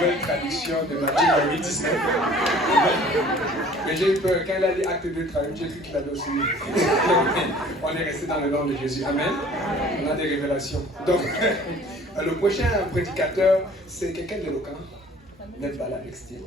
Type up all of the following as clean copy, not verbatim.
nouvelle traduction de Matthieu 28, 19. Mais j'ai eu peur. Quand il a dit acte 2 traduit, j'ai cru qu'il avait aussi. On est resté dans le nom de Jésus. Amen. On a des révélations. Donc, le prochain prédicateur, c'est quelqu'un d'éloquent. N'est pas avec style.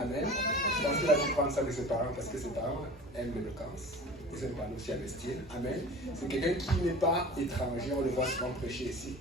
Amen. Je pense qu'il a dû prendre ça de ses parents parce que ses parents aiment l'éloquence. Ils aiment parler aussi avec style. Amen. C'est quelqu'un qui n'est pas étranger. On le voit souvent prêcher ici.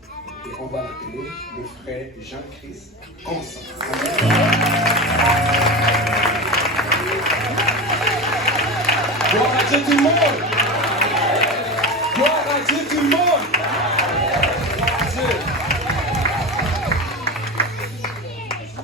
Et on va l'appeler le frère Jean-Christ Constant. Amen. Gloire à Dieu tout le monde. Gloire à Dieu tout le monde. Gloire à Dieu.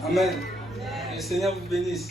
Amen. Que le Seigneur vous bénisse.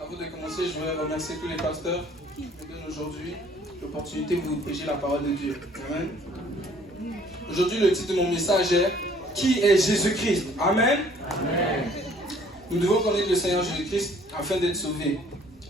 Avant de commencer, je voudrais remercier tous les pasteurs qui nous donnent aujourd'hui l'opportunité de vous prêcher la parole de Dieu. Amen. Aujourd'hui, le titre de mon message est « Qui est Jésus-Christ ?» Amen. Amen. Nous devons connaître le Seigneur Jésus-Christ afin d'être sauvés.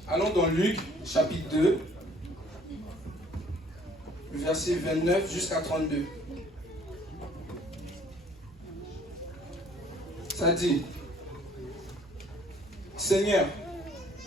Allons dans Luc, chapitre 2, verset 29 jusqu'à 32. Ça dit « Seigneur,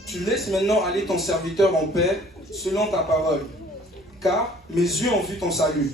tu laisses maintenant aller ton serviteur en paix selon ta parole, car mes yeux ont vu ton salut,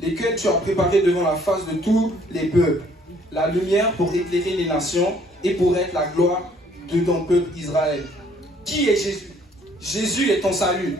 lesquels tu as préparé devant la face de tous les peuples, la lumière pour éclairer les nations et pour être la gloire de ton peuple Israël. » Qui est Jésus? Jésus est ton salut.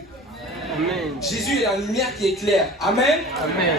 Amen. Jésus est la lumière qui éclaire. Amen. Amen.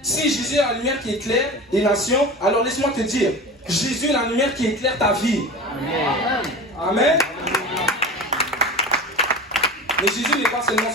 Si Jésus est la lumière qui éclaire les nations, alors laisse-moi te dire, Jésus est la lumière qui éclaire ta vie. Amen. Amen. Mais Jésus n'est pas seulement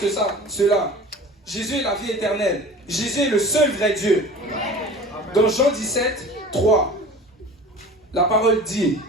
cela. Jésus est la vie éternelle. Jésus est le seul vrai Dieu. Dans Jean 17, 3, la parole dit: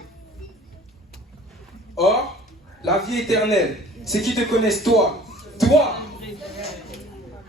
Or, la vie éternelle, c'est qu'ils te connaissent toi,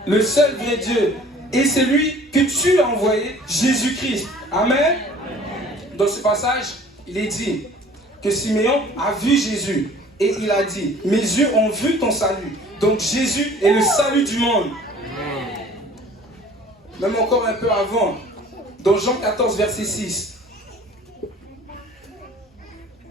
le seul vrai Dieu, et c'est lui que tu as envoyé, Jésus-Christ. Amen. Dans ce passage, il est dit que Siméon a vu Jésus et il a dit: mes yeux ont vu ton salut. Donc Jésus est le salut du monde. Même encore un peu avant, dans Jean 14, verset 6,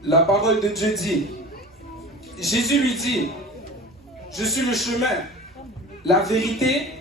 la parole de Dieu dit, Jésus lui dit: je suis le chemin, la vérité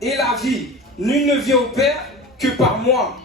et la vie. Nul ne vient au Père que par moi.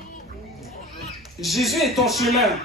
Jésus est ton chemin.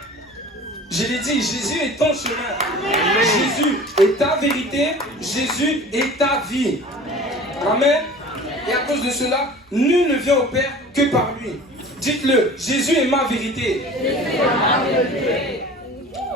Je l'ai dit, Jésus est ton chemin. Amen. Jésus est ta vérité. Jésus est ta vie. Amen. Et à cause de cela, nul ne vient au Père que par lui. Dites-le, Jésus est ma vérité. Jésus est ma vérité.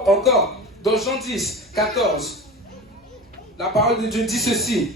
Encore, dans Jean 10, 14, la parole de Dieu dit ceci: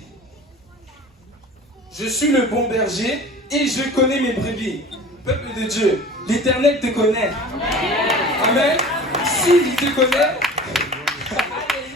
je suis le bon berger et je connais mes brebis. Peuple de Dieu, l'Éternel te connaît. Amen. S'il te connaît,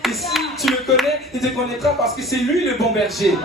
et si tu le connais, il te connaîtra parce que c'est lui le bon berger.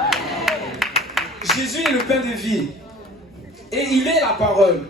Jésus est le pain de vie et il est la parole.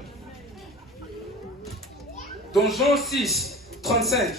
Dans Jean 6, 35,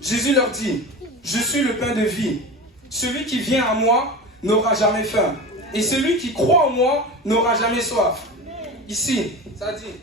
Jésus leur dit: je suis le pain de vie. Celui qui vient à moi n'aura jamais faim. Et celui qui croit en moi n'aura jamais soif. Ici, ça dit,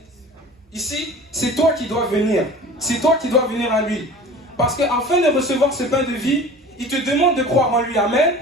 ici, c'est toi qui dois venir. C'est toi qui dois venir à lui. Parce qu'afin de recevoir ce pain de vie, il te demande de croire en lui. Amen.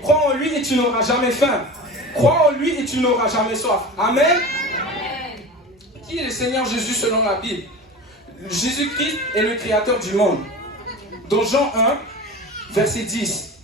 Crois en lui et tu n'auras jamais faim. Crois en lui et tu n'auras jamais soif. Amen. Qui est le Seigneur Jésus selon la Bible? Jésus-Christ est le créateur du monde. Dans Jean 1, verset 10,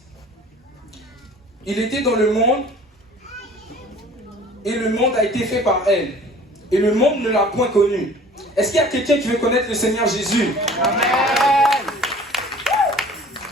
il était dans le monde et le monde a été fait par elle. Et le monde ne l'a point connu. Est-ce qu'il y a quelqu'un qui veut connaître le Seigneur Jésus? Amen.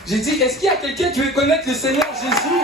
J'ai dit, est-ce qu'il y a quelqu'un qui veut connaître le Seigneur Jésus?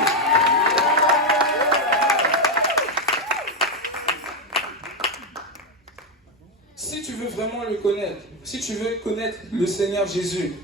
Si tu veux vraiment le connaître, si tu veux connaître le Seigneur Jésus,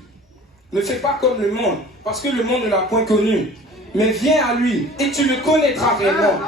ne fais pas comme le monde, parce que le monde ne l'a point connu. Mais viens à lui et tu le connaîtras réellement.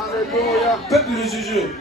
Peuple de Dieu,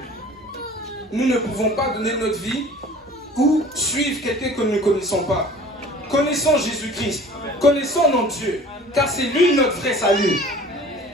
nous ne pouvons pas donner notre vie ou suivre quelqu'un que nous ne connaissons pas. Connaissons Jésus-Christ, connaissons notre Dieu, car c'est lui notre vrai salut.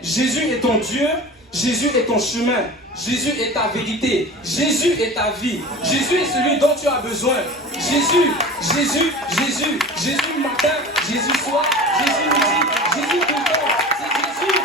Jésus est ton Dieu Jésus est ton chemin. Jésus est ta vérité. Jésus est ta vie. Jésus est celui dont tu as besoin. Jésus, Jésus, Jésus. Jésus matin, Jésus soir, Jésus midi, Jésus tout le temps. C'est Jésus.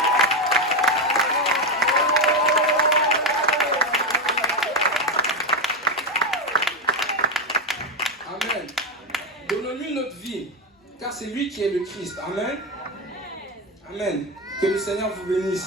Amen. Donnons-lui notre vie, car c'est lui qui est le Christ. Amen. Amen. Que le Seigneur vous bénisse.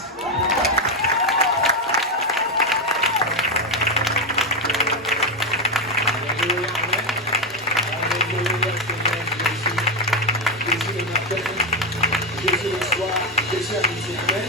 Jésus le soir, Jésus a dit Amen.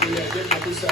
Alléluia, j'aime beaucoup ça.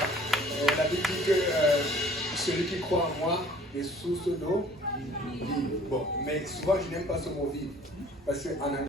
La Bible dit que celui qui croit en moi est source d'eau vive. Bon, mais souvent je n'aime pas ce mot vive. Parce qu'en